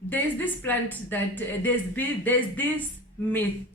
There's this plant that there's this myth.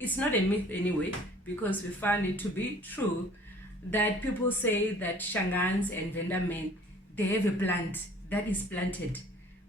It's not a myth anyway, because we found it to be true, that people say that Shangans and Venda men, they have a plant that is planted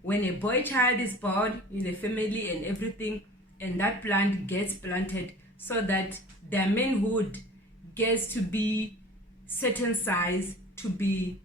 when a boy child is born in a family and everything, and that plant gets planted so that their manhood gets to be certain size, to be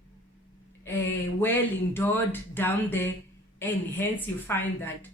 well endowed down there, and hence you find that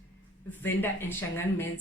Venda and Shangan men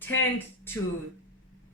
tend to,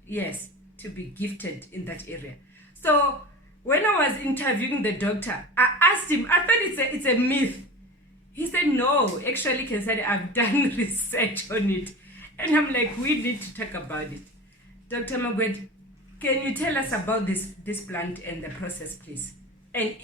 yes, to be gifted in that area. So when I was interviewing the doctor, I asked him, I thought it's a myth. He said, no, actually, I've done research on it. And I'm like, we need to talk about it. Dr. Magwed, can you tell us about this plant and the process, please? And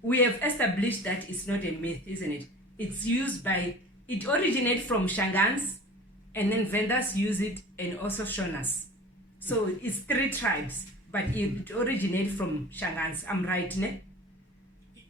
we have established that it's not a myth, isn't it? It's used it originates from Shangans, and then Vendas use it, and also Shonas. So it's 3 tribes, but it originates from Shangans. I'm right, ne?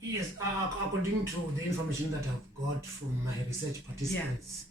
Yes, according to the information that I've got from my research participants,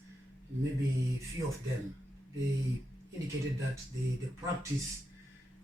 maybe a few of them, they indicated that the practice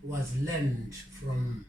was learned from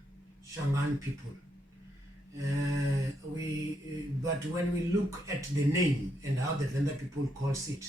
Shangan people. But when we look at the name and how the Venda people calls it,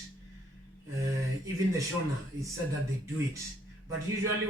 even the Shona, it's said that they do it. But usually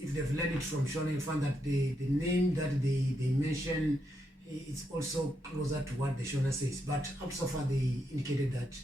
if they've learned it from Shona, you find that the name that they mention, it's also closer to what the Shona says. But up so far, they indicated that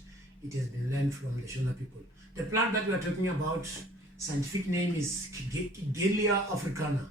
it has been learned from the Shona people. The plant that we are talking about, scientific name is Kigelia africana.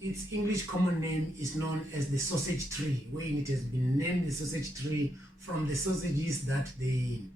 Its English common name is known as the sausage tree, wherein it has been named the sausage tree from the sausages that they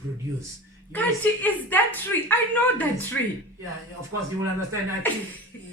produce. Kashi, is that tree? I know that tree. Yeah, of course, you will understand. I think,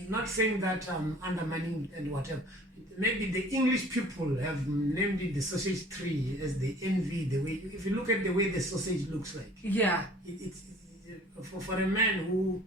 not saying that undermining and whatever. Maybe the English people have named it the sausage tree as they envy the way. If you look at the way the sausage looks like, yeah, it's for a man who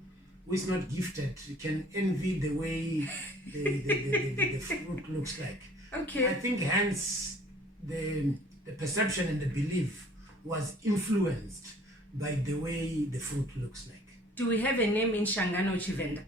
is not gifted, can envy the way the fruit looks like. Okay. I think hence the perception and the belief was influenced by the way the fruit looks like. Do we have a name in Shangan or Chivenda?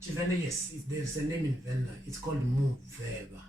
Chivenda, yes. There's a name in Venda. It's called Muveba.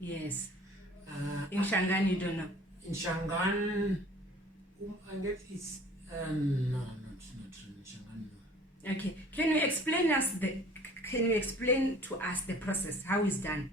Yes. In Shangan, you don't know? In Shangan, I guess it's... no, not in Shangan, no. Okay. Can you explain to us the process, how it's done?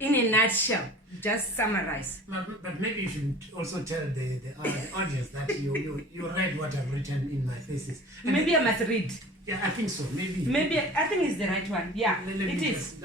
In a nutshell, just summarize. But maybe you should also tell the audience that you read what I've written in my thesis. And maybe I must read. Yeah, I think so. Maybe I think it's the right one. Yeah, let me just.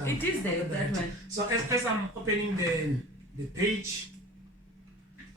It is that one. So as I'm opening the page,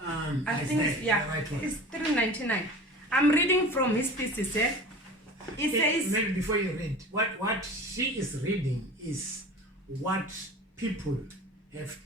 I think it's, the right one. It's 399. I'm reading from his thesis. It says. Maybe before you read, what she is reading is what people have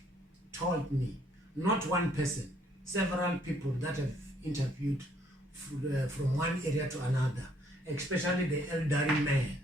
told me, not one person, several people that have interviewed from one area to another, especially the elderly man.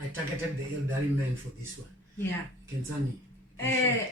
I targeted the elderly man for this one. Yeah. Kensani.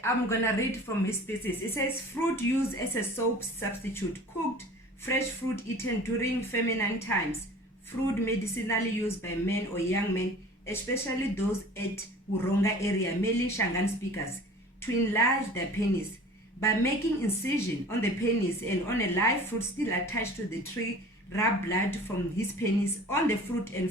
I'm gonna read from his thesis. It says, fruit used as a soap substitute, cooked, fresh fruit eaten during feminine times, fruit medicinally used by men or young men, especially those at Uronga area, mainly Shangan speakers, to enlarge their penis. By making incision on the penis and on a live fruit still attached to the tree, rub blood from his penis on the fruit and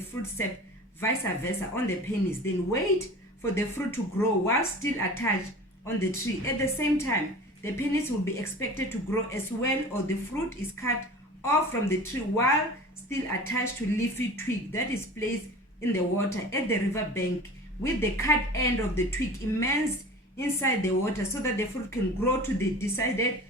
fruit sap, vice versa on the penis, then wait for the fruit to grow while still attached on the tree. At the same time, the penis will be expected to grow as well, or the fruit is cut off from the tree while still attached to leafy twig that is placed in the water at the river bank, with the cut end of the twig immersed inside the water so that the fruit can grow to the decided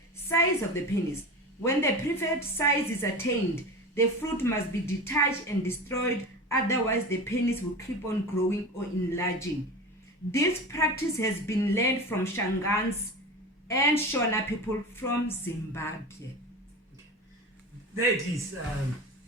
size of the penis. When the preferred size is attained, the fruit must be detached and destroyed, otherwise the penis will keep on growing or enlarging. This practice has been learned from Shangans and Shona people from Zimbabwe. There it is.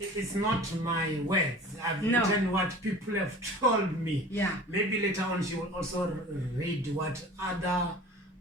It's not my words. I've written what people have told me. Yeah. Maybe later on she will also read what other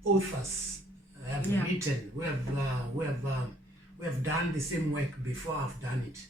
authors have written, we have done the same work before I've done it.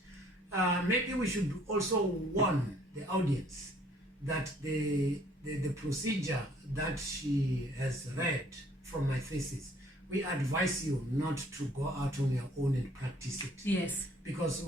Maybe we should also warn the audience that the procedure that she has read from my thesis, we advise you not to go out on your own and practice it. Yes. Because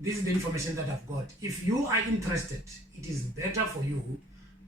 this is the information that I've got. If you are interested, it is better for you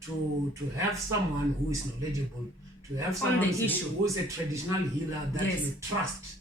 to have someone who is knowledgeable, to have someone who is a traditional healer that you trust,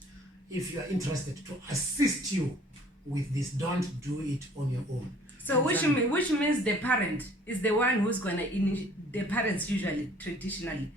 if you are interested, to assist you with this. Don't do it on your own. So which means the parent is the one who's going to the parents usually, traditionally,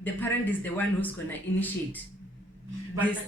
the parent is the one who's going to initiate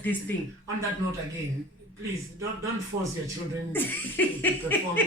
this thing. On that note again, please don't force your children to perform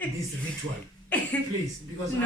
this ritual. Please, because we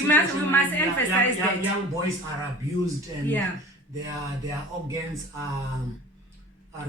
must emphasize that young boys are abused and their organs are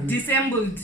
disassembled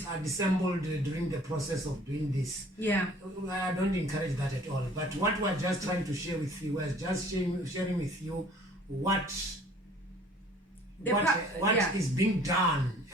during the process of doing this. Yeah, I don't encourage that at all. But what we're just trying to share with you is just sharing with you what is being done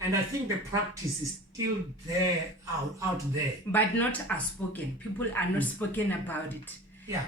and I think the practice is still there out there, but not as spoken. People are not spoken about it. Yeah,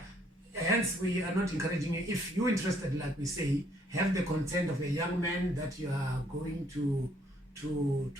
hence we are not encouraging you. If you're interested, like we say, have the consent of a young man that you are going to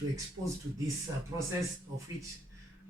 expose to this process, of which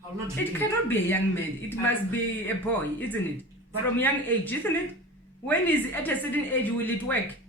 I'll not. It cannot be a young man. It must be a boy, isn't it? But from young age, isn't it? When is at a certain age will it work?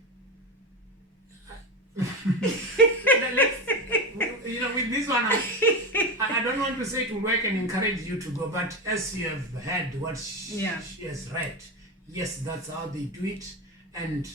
With this one, I don't want to say it will work and encourage you to go, but as you have heard what she has read, yes, that's how they do it. And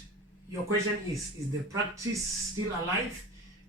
your question is the practice still alive?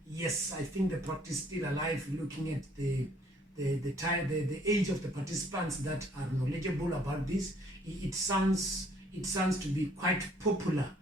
Yes, I think the practice is still alive, looking at the age of the participants that are knowledgeable about this. It sounds to be quite popular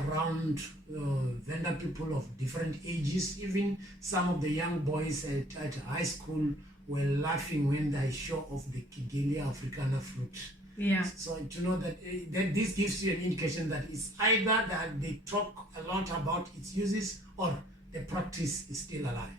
around Venda people of different ages. Even some of the young boys at high school were laughing when they show off the Kigelia africana fruit. Yeah. So to know that this gives you an indication that it's either that they talk a lot about its uses or the practice is still alive.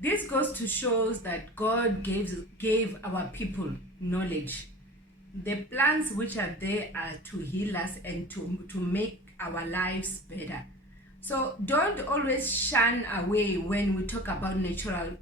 This goes to show that God gave our people knowledge. The plants which are there are to heal us and to make our lives better. So don't always shun away when we talk about natural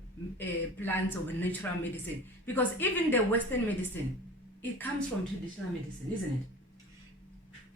plants or natural medicine, because even the Western medicine, it comes from traditional medicine, isn't it?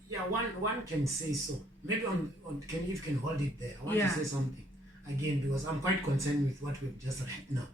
Yeah, one can say so. Maybe if you can hold it there. I want to say something again, because I'm quite concerned with what we've just read now.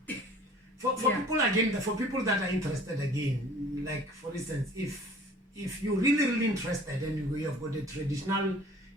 For people that are interested again, like for instance, if you're really interested and you have got a traditional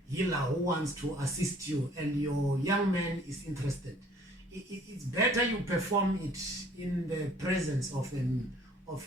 healer who wants to assist you and your young man is interested, it's better you perform it in the presence of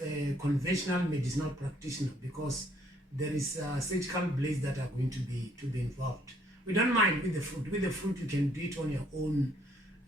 a conventional medicinal practitioner, because there is surgical blades that are going to be involved. We don't mind with the fruit. With the fruit, you can do it on your own,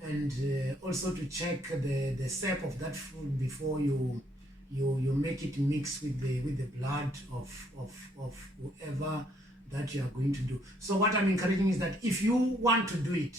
and also to check the sap of that fruit before you make it mix with the blood of whoever that you are going to do. So what I'm encouraging is that if you want to do it,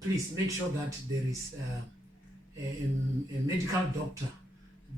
please make sure that there is a medical doctor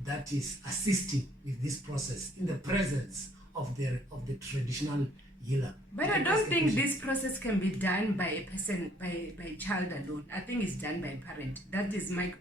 that is assisting with this process in the presence of the traditional healer. But I don't think this process can be done by a person, by a child alone. I think it's done by a parent. That is my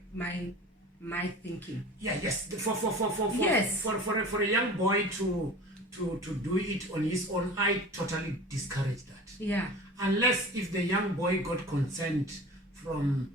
thinking. Yes. For a young boy to do it on his own, I totally discourage that. Yeah. Unless if the young boy got consent from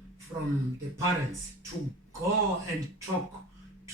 the parents to go and talk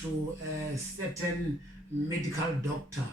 to a certain medical doctor,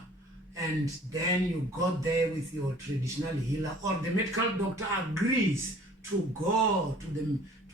and then you go there with your traditional healer, or the medical doctor agrees to go to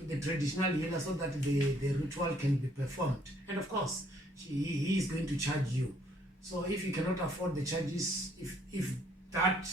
the traditional healer so that the ritual can be performed. And of course, he is going to charge you. So if you cannot afford the charges, if that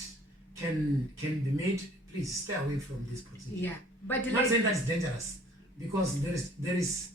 can be made, please stay away from this procedure. Yeah, but I'm not saying that's dangerous, because there is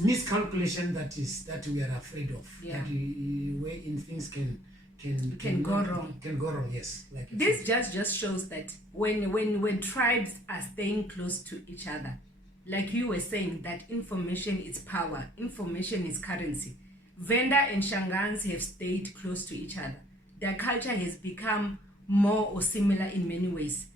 miscalculation that we are afraid of. Yeah. That wherein things can can go wrong. Can go wrong, yes. Like This just shows that when tribes are staying close to each other, like you were saying, that information is power, information is currency. Venda and Shangans have stayed close to each other. Their culture has become more or similar in many ways,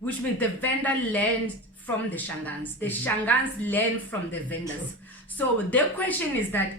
which means the Venda learns from the Shangans. The Shangans learn from the Vendas. So the question is that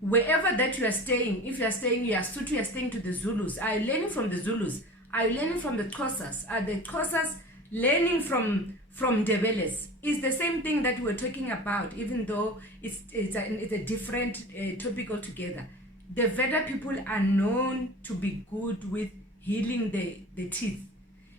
wherever that you are staying, if you are staying, you are Sotho, you are staying to the Zulus. Are you learning from the Zulus? Are you learning from the Xhosas? Are the Xhosas learning from Ndebeles? It's the same thing that we're talking about, even though it's a different topic altogether. The Veda people are known to be good with healing the teeth,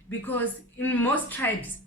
because in most tribes,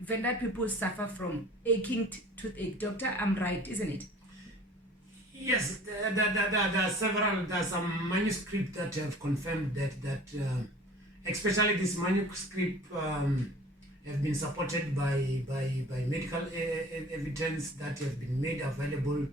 Veda people suffer from aching toothache. Doctor, I'm right, isn't it? Yes, there are some manuscripts that have confirmed that especially this manuscript have been supported by medical evidence that have been made available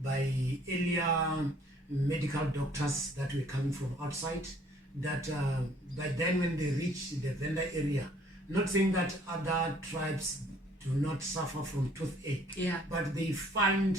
by earlier medical doctors that were coming from outside, that by then when they reach the Venda area, not saying that other tribes do not suffer from toothache, Yeah. but they find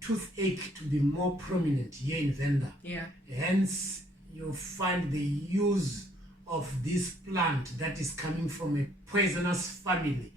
toothache to be more prominent here in Venda. Yeah. Hence, you find the use of this plant that is coming from a poisonous family.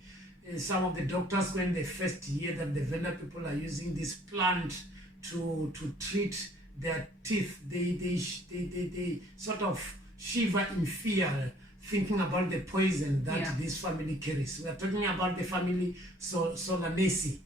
Some of the doctors, when they first hear that the Venda people are using this plant to treat their teeth, they sort of shiver in fear, thinking about the poison that this family carries. We are talking about the family Solanacea,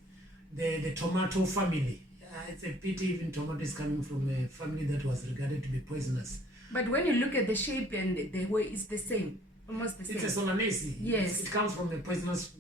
the tomato family. It's a pity even tomato is coming from a family that was regarded to be poisonous. But when you look at the shape and the way, it's the same, almost the same. It's a Solanacea. Yes. It comes from a poisonous,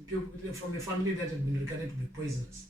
from a family that has been regarded to be poisonous.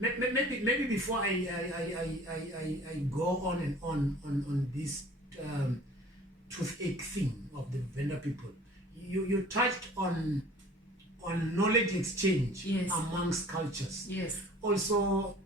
Maybe before I go on and on this toothache thing of the Venda people, you touched on knowledge exchange amongst cultures. Yes. Also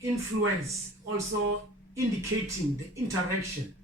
influence, also indicating the interaction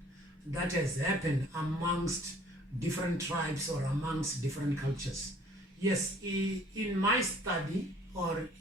that has happened amongst different tribes or amongst different cultures. Yes, in my study,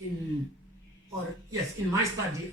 in my study,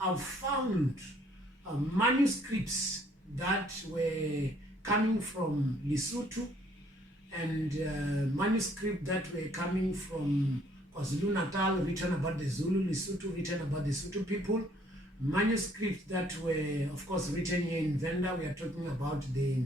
I've found manuscripts that were coming from Lesotho, and manuscripts that were coming from KwaZulu-Natal, written about the Zulu, Lesotho, written about the Sotho people. Manuscripts that were, of course, written here in Venda. We are talking about the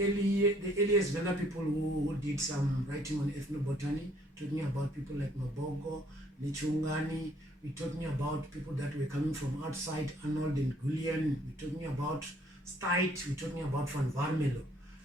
earliest Venda people who did some writing on ethnobotany, talking about people like Mabogo, Nichungani. We're talking about people that were coming from outside, Arnold and Gullian. We're talking about Stite. We're talking about Van Varmelo.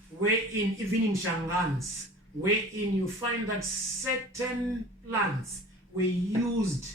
Wherein, even in Shangans, wherein you find that certain plants were used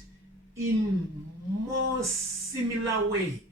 in more similar way,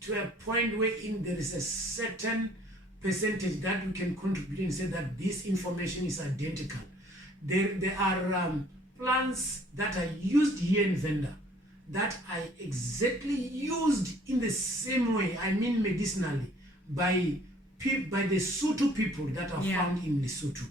to a point wherein there is a certain percentage that we can contribute and say that this information is identical. There are plants that are used here in Venda that are exactly used in the same way, I mean medicinally, by the Sotho people that are found in Lesotho.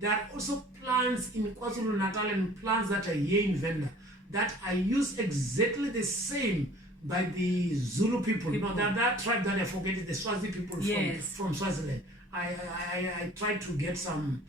There are also plants in KwaZulu-Natal and plants that are here in Venda that are used exactly the same by the Zulu people. You know, that tribe that I forget is the Swazi people from Swaziland. I tried to get some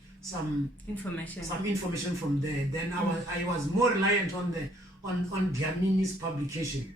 information from there. Then I was more reliant on Dlamini's publication.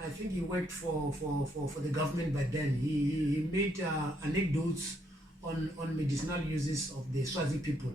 I think he worked for the government by then. He made anecdotes on medicinal uses of the Swazi people.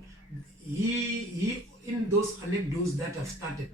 He in those anecdotes that I've studied,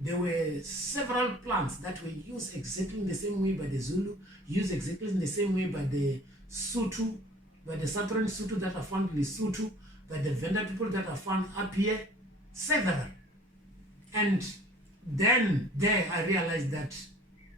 there were several plants that were used exactly in the same way by the Zulu, used exactly in the same way by the Sotho, by the Southern Sotho that are found in Lesotho, by the Venda people that are found up here, several. And then there I realized that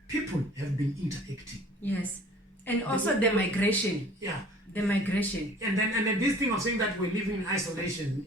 people have been interacting. Yes. And also the migration. Yeah. The migration. And then this thing of saying that we're living in isolation,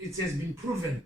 it has been proven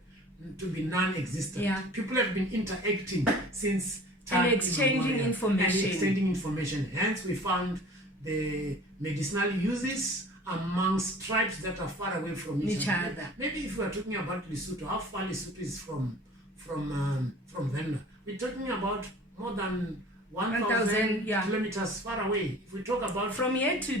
to be non-existent. Yeah. People have been interacting since And exchanging information. And exchanging information. Hence, we found the medicinal uses amongst tribes that are far away from each other. Maybe if we are talking about Lesotho, how far Lesotho is from Venda? We're talking about more than 1,000 kilometers far away. If we talk about from here to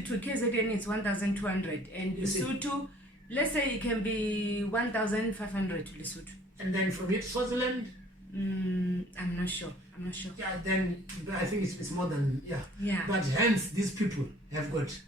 KZN, it's 1,200, and Lesotho, let's say it can be 1,500 to Lesotho. And then from here to Swaziland, I'm not sure. Yeah, then I think it's more than Yeah. But hence these people have got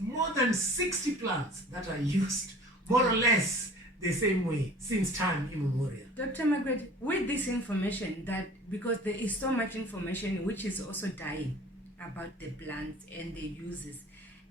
more than 60 plants that are used more or less the same way since time immemorial. Dr. Margaret, with this information, that because there is so much information which is also dying about the plants and their uses,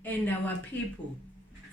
and our people,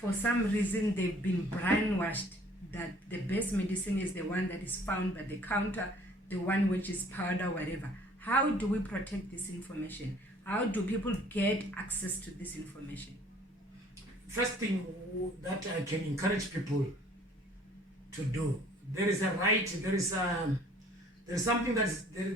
for some reason, they've been brainwashed that the best medicine is the one that is found by the counter, the one which is powder, whatever. How do we protect this information? How do people get access to this information? First thing that I can encourage people to do, there is something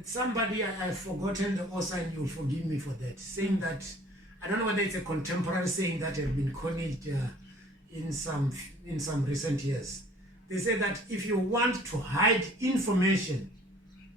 somebody, I've forgotten the author, and you'll forgive me for that, saying that, I don't know whether it's a contemporary saying that has been coined in some recent years. They say that if you want to hide information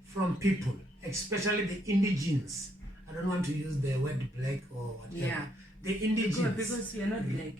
from people, especially the indigenous, I don't want to use the word black or whatever. Yeah. The indigenous. Because you're not black.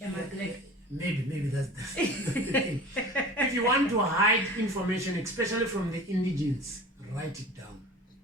Am I black? Maybe that's the thing. If you want to hide information, especially from the indigenous, write it down.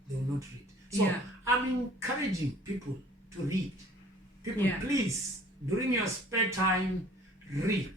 They will not read. So I'm encouraging people to read. People, please, during your spare time, read.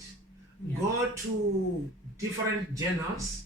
Go to different journals.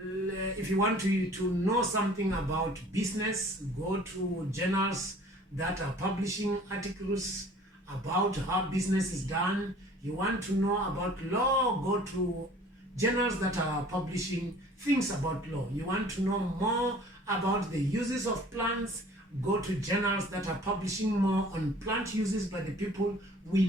If you want to know something about business, go to journals that are publishing articles about how business is done. You want to know about law, go to journals that are publishing things about law. You want to know more about the uses of plants, go to journals that are publishing more on plant uses by the people we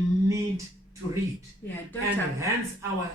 need to read. And hence our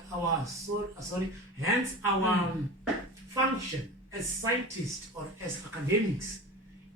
function as scientists or as academics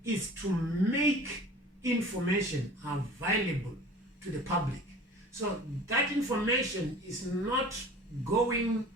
is to make information available to the public. So that information is not going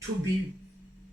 to be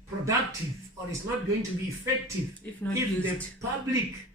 productive, or it's not going to be effective if the public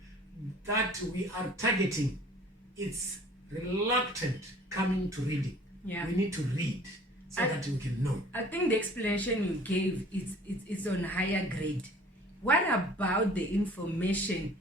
that we are targeting is reluctant coming to reading. We need to read so that we can know. I think the explanation you gave is on higher grade. What about the information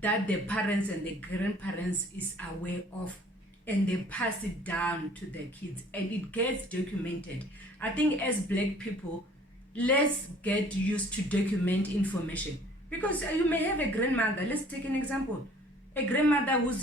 that the parents and the grandparents is aware of, and they pass it down to their kids and it gets documented? I think as Black people, let's get used to document information, because you may have a grandmother. Let's take an example. A grandmother who's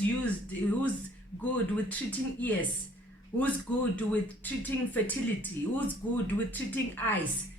good with treating ears, who's good with treating fertility, who's good with treating eyes.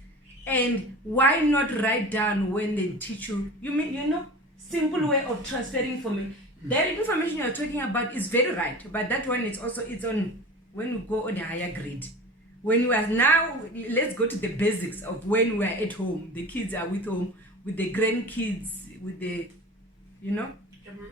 And why not write down when they teach you? Simple way of transferring information. That information you're talking about is very right, but that one is also, it's on when we go on a higher grade. When we are now, let's go to the basics of when we are at home. The kids are with home, with the grandkids, with the,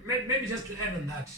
Maybe just to add on that,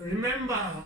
remember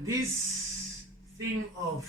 this thing of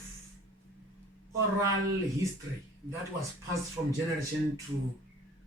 oral history that was passed from generation to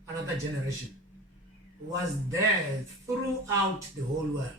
another generation was there throughout the whole world.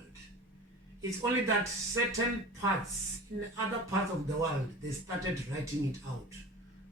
It's only that certain parts, in other parts of the world, they started writing it out.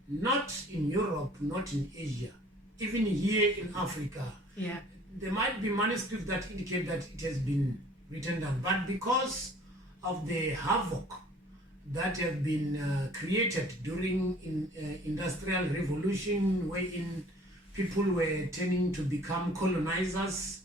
Not in Europe, not in Asia, even here in Africa. There might be manuscripts that indicate that it has been written down, but because of the havoc that have been created during industrial revolution, wherein people were tending to become colonizers,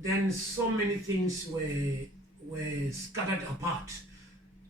then so many things were scattered apart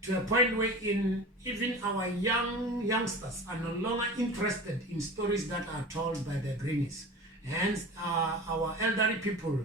to a point where even our youngsters are no longer interested in stories that are told by their grannies. Hence, our elderly people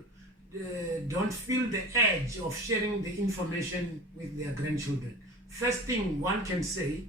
don't feel the edge of sharing the information with their grandchildren. First thing one can say,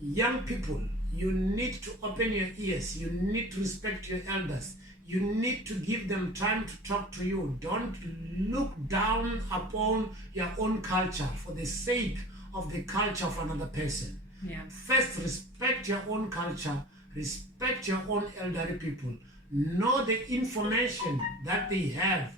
young people, you need to open your ears. You need to respect your elders. You need to give them time to talk to you. Don't look down upon your own culture for the sake of the culture of another person. Yeah. First, respect your own culture, respect your own elderly people, know the information that they have.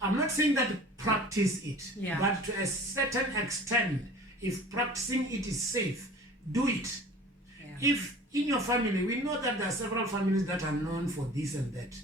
I'm not saying that practice it, Yeah. but to a certain extent, if practicing it is safe, do it. Yeah. If in your family, we know that there are several families that are known for this and that.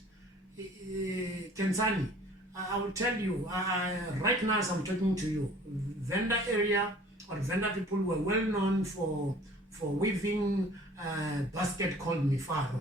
Kensani, I will tell you, right now as I'm talking to you, Venda area or Venda people were well known for weaving basket called mifaro.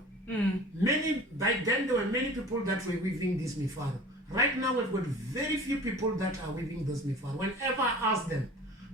By then there were many people that were weaving this mifaro. Right now we've got very few people that are weaving those mifaro. Whenever I ask them,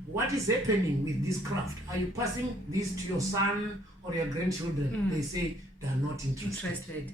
what is happening with this craft? Are you passing this to your son or your grandchildren? They say they are not interested.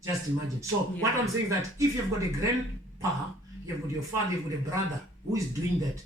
Just imagine. So what I'm saying is that if you've got a grandpa, you've got your father, you've got a brother who is doing that,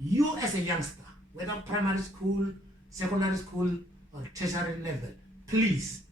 you as a youngster, whether primary school, secondary school, or tertiary level, please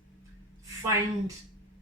find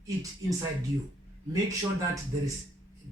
it inside you. Make sure that there is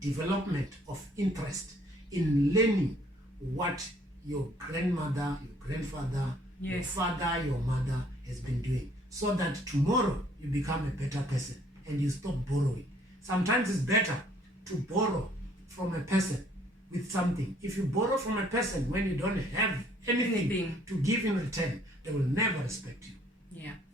development of interest in learning what your grandmother, your grandfather, your father, your mother has been doing, so that tomorrow you become a better person and you stop borrowing. Sometimes it's better to borrow from a person with something. If you borrow from a person when you don't have anything to give in return, they will never respect you.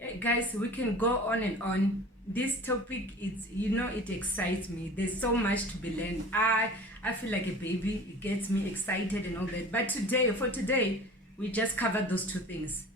Yeah, guys, we can go on and on. This topic, it excites me. There's so much to be learned. I feel like a baby. It gets me excited and all that. But for today, we just covered those two things.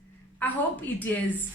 I hope it has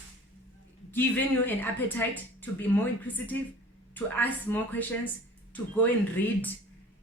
given you an appetite to be more inquisitive, to ask more questions, to go and read,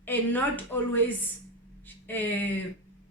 and not always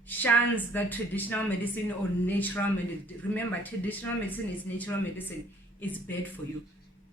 shuns that traditional medicine or natural medicine. Remember, traditional medicine is natural medicine. It's bad for you.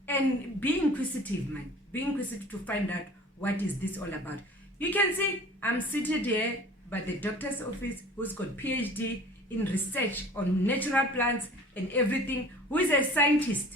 And be inquisitive, man. Be inquisitive to find out what is this all about. You can see I'm seated here by the doctor's office who's got PhD in research on natural plants and everything, who is a scientist.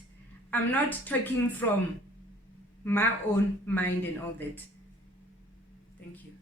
I'm not talking from my own mind and all that. Thank you.